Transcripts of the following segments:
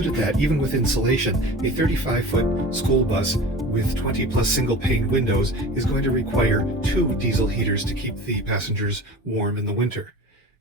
concluded that, even with insulation, a 35-foot school bus with 20-plus single-pane windows is going to require 2 diesel heaters to keep the passengers warm in the winter.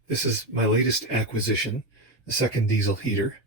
This is my latest acquisition, a second diesel heater,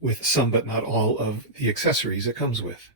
with some but not all of the accessories it comes with.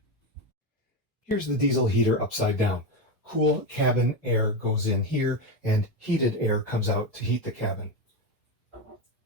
Here's the diesel heater upside down. Cool cabin air goes in here, and heated air comes out to heat the cabin.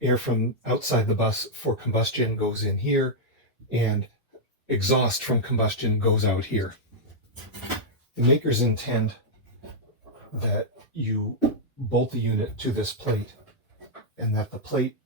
Air from outside the bus for combustion goes in here, and exhaust from combustion goes out here. The makers intend that you bolt the unit to this plate, and that the plate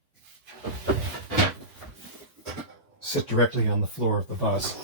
sit directly on the floor of the bus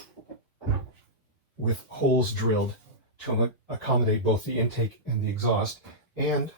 with holes drilled to accommodate both the intake and the exhaust, and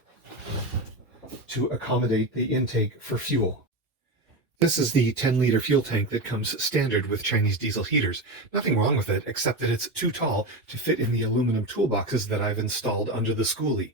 to accommodate the intake for fuel. This is the 10-liter fuel tank that comes standard with Chinese diesel heaters. Nothing wrong with it, except that it's too tall to fit in the aluminum toolboxes that I've installed under the skoolie.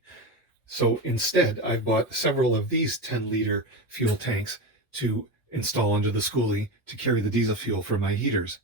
So instead, I've bought several of these 10-liter fuel tanks to install under the skoolie to carry the diesel fuel for my heaters.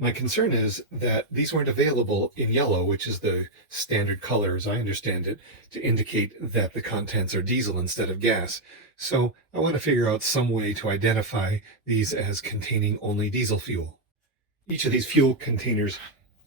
My concern is that these weren't available in yellow, which is the standard color, as I understand it, to indicate that the contents are diesel instead of gas. So I want to figure out some way to identify these as containing only diesel fuel. Each of these fuel containers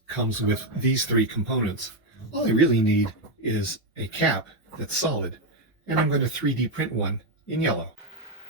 comes with these 3 components. All I really need is a cap that's solid, and I'm going to 3D print one in yellow.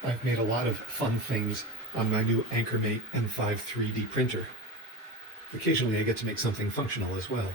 I've made a lot of fun things on my new Anchormate M5 3D printer. Occasionally I get to make something functional as well.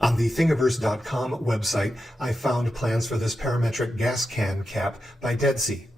On the Thingiverse.com website, I found plans for this parametric gas can cap by Dead Sea.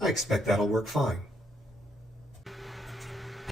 I expect that'll work fine.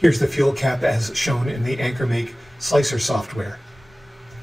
Here's the fuel cap as shown in the Anchormate slicer software.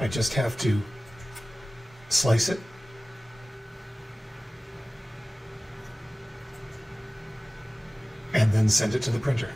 I just have to slice it, and then send it to the printer.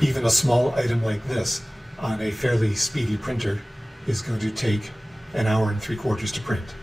Even a small item like this on a fairly speedy printer is going to take 1 hour and 3/4 to print.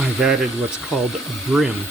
I've added what's called a brim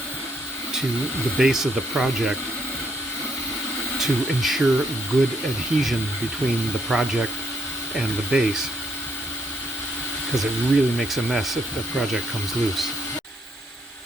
to the base of the project to ensure good adhesion between the project and the base, because it really makes a mess if the project comes loose.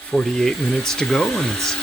48 minutes to go, and it's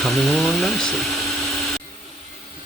coming along nicely.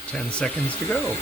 10 seconds to go.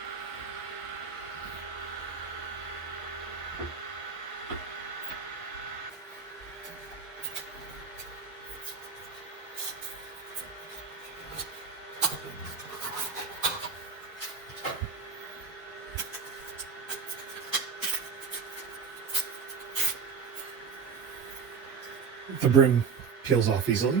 The brim peels off easily.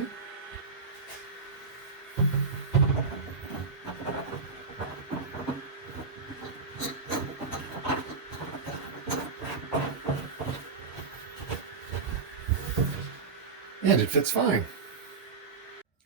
And it fits fine.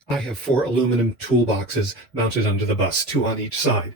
I have 4 aluminum toolboxes mounted under the bus, 2 on each side.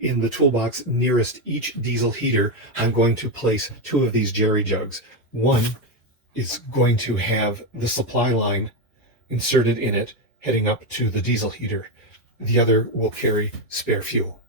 In the toolbox nearest each diesel heater, I'm going to place 2 of these jerry jugs. One is going to have the supply line inserted in it, heading up to the diesel heater. The other will carry spare fuel.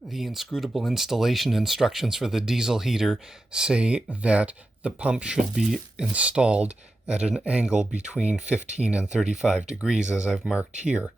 The inscrutable installation instructions for the diesel heater say that the pump should be installed at an angle between 15 and 35 degrees, as I've marked here.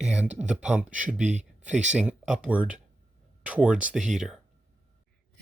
And the pump should be facing upward towards the heater.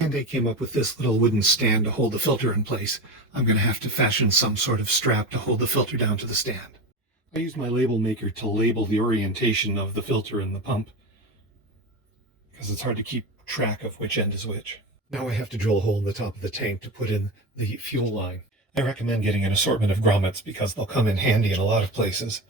And I came up with this little wooden stand to hold the filter in place. I'm going to have to fashion some sort of strap to hold the filter down to the stand. I used my label maker to label the orientation of the filter and the pump, because it's hard to keep track of which end is which. Now I have to drill a hole in the top of the tank to put in the fuel line. I recommend getting an assortment of grommets because they'll come in handy in a lot of places.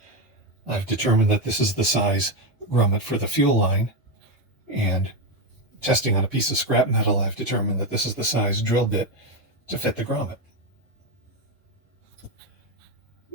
I've determined that this is the size grommet for the fuel line, And testing on a piece of scrap metal, I've determined that this is the size drill bit to fit the grommet.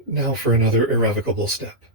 Now for another irrevocable step.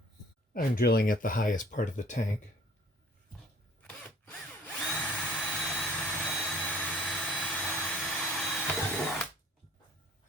I'm drilling at the highest part of the tank.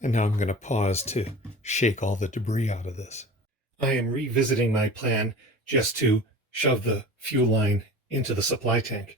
And now I'm going to pause to shake all the debris out of this. I am revisiting my plan just to shove the fuel line into the supply tank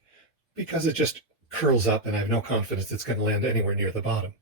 because it just curls up and I have no confidence it's going to land anywhere near the bottom.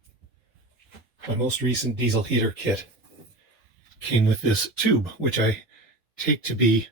My most recent diesel heater kit came with this tube, which I take to be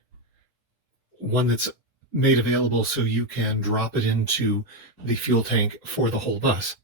one that's made available so you can drop it into the fuel tank for the whole bus.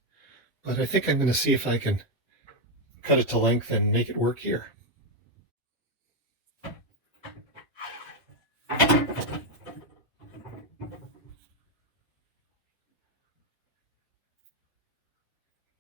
But I think I'm going to see if I can cut it to length and make it work here.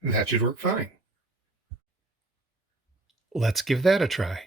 And that should work fine. Let's give that a try.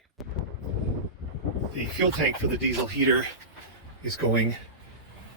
The fuel tank for the diesel heater is going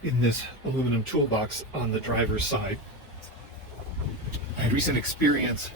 in this aluminum toolbox on the driver's side. I had recent experience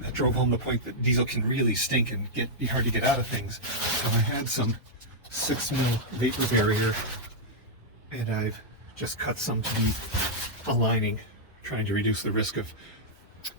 that drove home the point that diesel can really stink and be hard to get out of things. So I had some 6mm vapor barrier and I've just cut some to be a lining, trying to reduce the risk of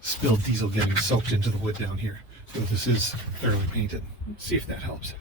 spilled diesel getting soaked into the wood down here. So this is thoroughly painted. Let's see if that helps.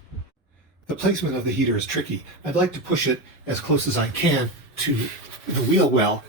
The placement of the heater is tricky. I'd like to push it as close as I can to the wheel well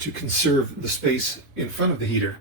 to conserve the space in front of the heater,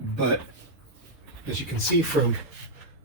but as you can see from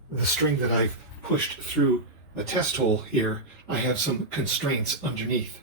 the string that I've pushed through the test hole here, I have some constraints underneath.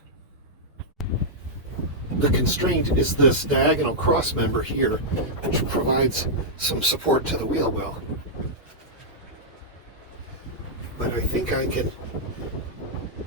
The constraint is this diagonal cross member here, which provides some support to the wheel well. But I think I can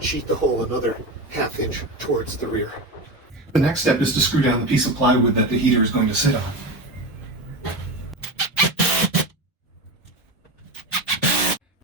cheat the hole another ½ inch towards the rear. The next step is to screw down the piece of plywood that the heater is going to sit on.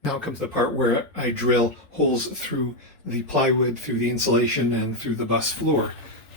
Now comes the part where I drill holes through the plywood, through the insulation, and through the bus floor.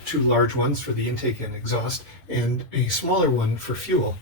2 large ones for the intake and exhaust, and a smaller one for fuel.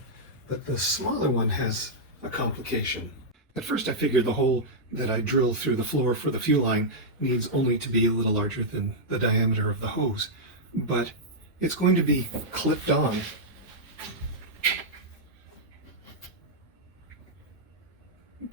But the smaller one has a complication. At first I figured the hole that I drill through the floor for the fuel line needs only to be a little larger than the diameter of the hose. But it's going to be clipped on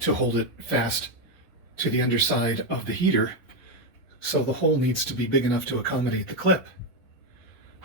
to hold it fast to the underside of the heater, so the hole needs to be big enough to accommodate the clip.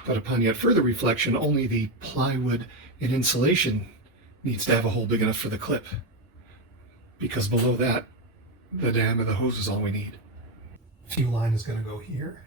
But upon yet further reflection, only the plywood and insulation needs to have a hole big enough for the clip, because below that, the diameter of the hose is all we need. Fuel line is going to go here.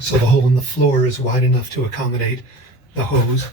So the hole in the floor is wide enough to accommodate the hose.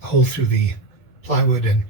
The hole through the plywood and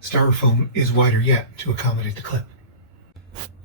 styrofoam is wider yet to accommodate the clip.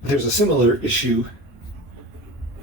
There's a similar issue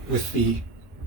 with the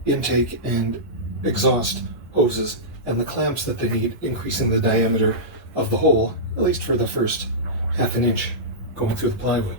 intake and exhaust hoses and the clamps that they need, increasing the diameter of the hole, at least for the first ½ an inch going through the plywood.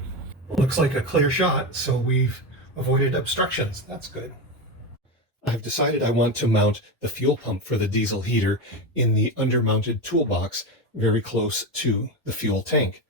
Looks like a clear shot, so we've avoided obstructions. That's good. I've decided I want to mount the fuel pump for the diesel heater in the undermounted toolbox very close to the fuel tank,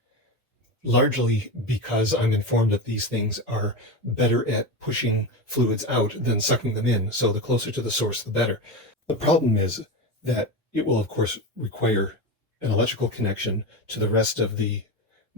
largely because I'm informed that these things are better at pushing fluids out than sucking them in, so the closer to the source the better. The problem is that it will of course require an electrical connection to the rest of the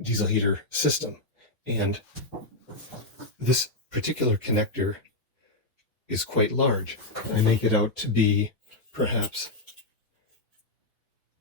diesel heater system, and this particular connector is quite large. I make it out to be perhaps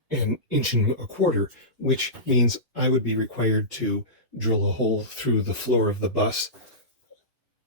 1.25 inches, which means I would be required to drill a hole through the floor of the bus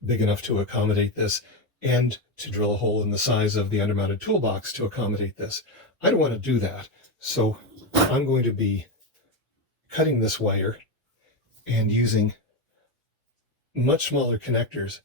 big enough to accommodate this, and to drill a hole in the size of the undermounted toolbox to accommodate this. I don't want to do that, so I'm going to be cutting this wire and using much smaller connectors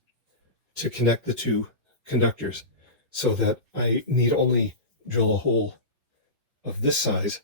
to connect the 2 conductors, so that I need only drill a hole of this size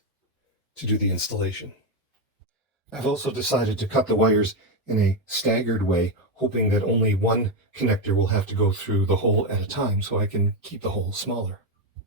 to do the installation. I've also decided to cut the wires in a staggered way, hoping that only one connector will have to go through the hole at a time so I can keep the hole smaller.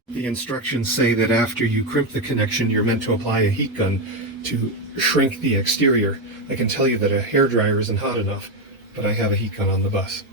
The instructions say that after you crimp the connection, you're meant to apply a heat gun to shrink the exterior. I can tell you that a hairdryer isn't hot enough, but I have a heat gun on the bus.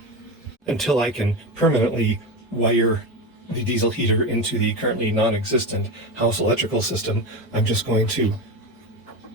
Until I can permanently wire the diesel heater into the currently non-existent house electrical system, I'm just going to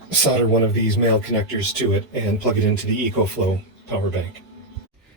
solder one of these male connectors to it and plug it into the EcoFlow power bank.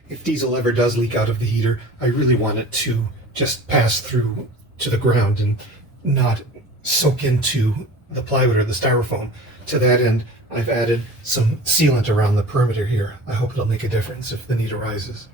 If diesel ever does leak out of the heater, I really want it to just pass through to the ground and not soak into the plywood or the styrofoam. To that end, I've added some sealant around the perimeter here. I hope it'll make a difference if the need arises.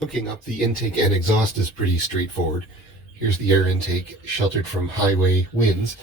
Hooking up the intake and exhaust is pretty straightforward. Here's the air intake sheltered from highway winds,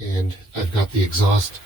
and I've got the exhaust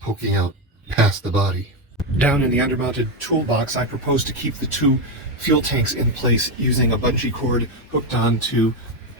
poking out past the body. Down in the undermounted toolbox, I propose to keep the two fuel tanks in place using a bungee cord hooked onto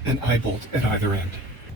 an eye bolt at either end.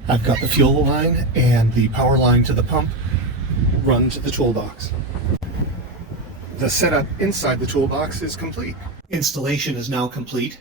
I've got the fuel line and the power line to the pump run to the toolbox. The setup inside the toolbox is complete. Installation is now complete,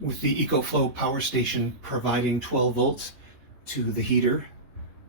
with the EcoFlow power station providing 12 volts to the heater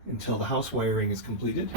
until the house wiring is completed,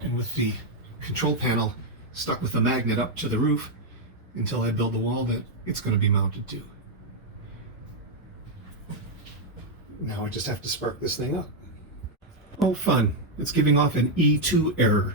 and with the control panel stuck with a magnet up to the roof until I build the wall that it's going to be mounted to. Now I just have to spark this thing up. Oh fun, it's giving off an E2 error.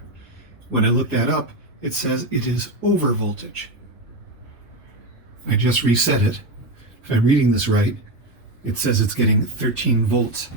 When I look that up, it says it is over voltage. I just reset it. If I'm reading this right, it says it's getting 13 volts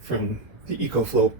from the EcoFlow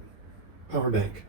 power bank.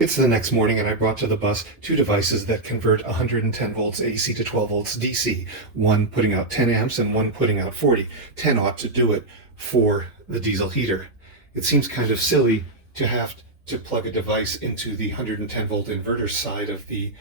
It's the next morning and I brought to the bus two devices that convert 110 volts AC to 12 volts DC, one putting out 10 amps and one putting out 40. 10 ought to do it for the diesel heater. It seems kind of silly to have to plug a device into the 110 volt inverter side of the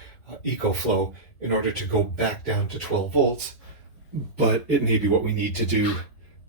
EcoFlow in order to go back down to 12 volts, but it may be what we need to do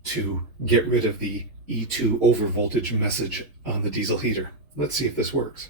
to get rid of the E2 over voltage message on the diesel heater. Let's see if this works.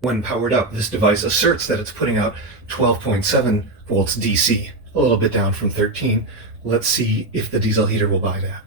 When powered up, this device asserts that it's putting out 12.7 volts DC, a little bit down from 13. Let's see if the diesel heater will buy that.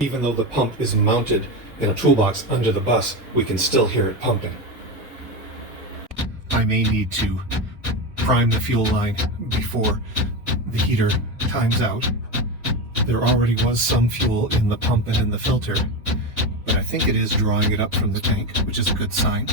Even though the pump is mounted in a toolbox under the bus, we can still hear it pumping. I may need to prime the fuel line before the heater times out. There already was some fuel in the pump and in the filter, but I think it is drawing it up from the tank, which is a good sign.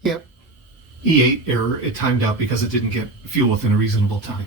Yep, E8 error, it timed out because it didn't get fuel within a reasonable time.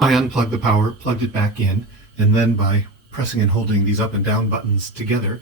I unplugged the power, plugged it back in, and then by pressing and holding these up and down buttons together,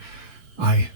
I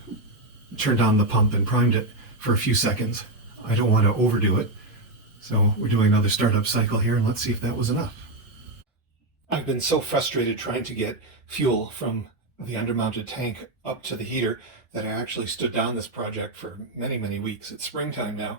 turned on the pump and primed it for a few seconds. I don't want to overdo it, so we're doing another startup cycle here, and let's see if that was enough. I've been so frustrated trying to get fuel from the undermounted tank up to the heater that I actually stood down this project for many, many weeks. It's springtime now,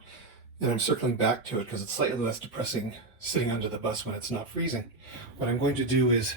and I'm circling back to it because it's slightly less depressing sitting under the bus when it's not freezing. What I'm going to do is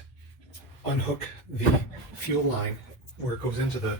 unhook the fuel line where it goes into the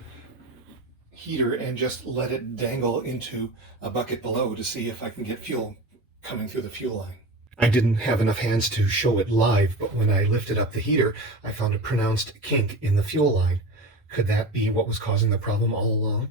heater and just let it dangle into a bucket below to see if I can get fuel coming through the fuel line. I didn't have enough hands to show it live, but when I lifted up the heater, I found a pronounced kink in the fuel line. Could that be what was causing the problem all along?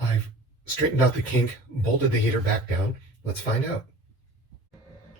I've straightened out the kink, bolted the heater back down. Let's find out.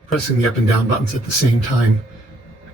Pressing the up and down buttons at the same time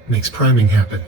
makes priming happen.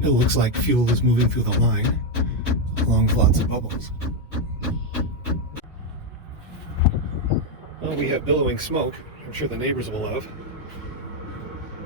It looks like fuel is moving through the line, along with lots of bubbles. Well, we have billowing smoke. I'm sure the neighbors will love.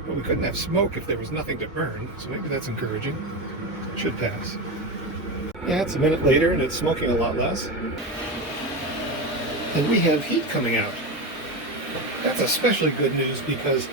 But we couldn't have smoke if there was nothing to burn, so maybe that's encouraging. It should pass. Yeah, it's a minute later and it's smoking a lot less. And we have heat coming out. That's especially good news because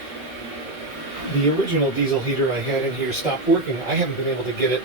the original diesel heater I had in here stopped working. I haven't been able to get it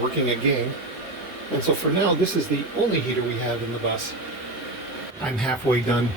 working again. And so for now, this is the only heater we have in the bus. I'm halfway done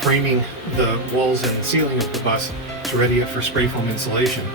framing the walls and ceiling of the bus to ready it for spray foam insulation.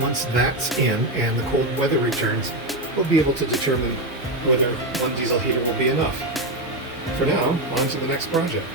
Once that's in and the cold weather returns, we'll be able to determine whether one diesel heater will be enough. For now, on to the next project.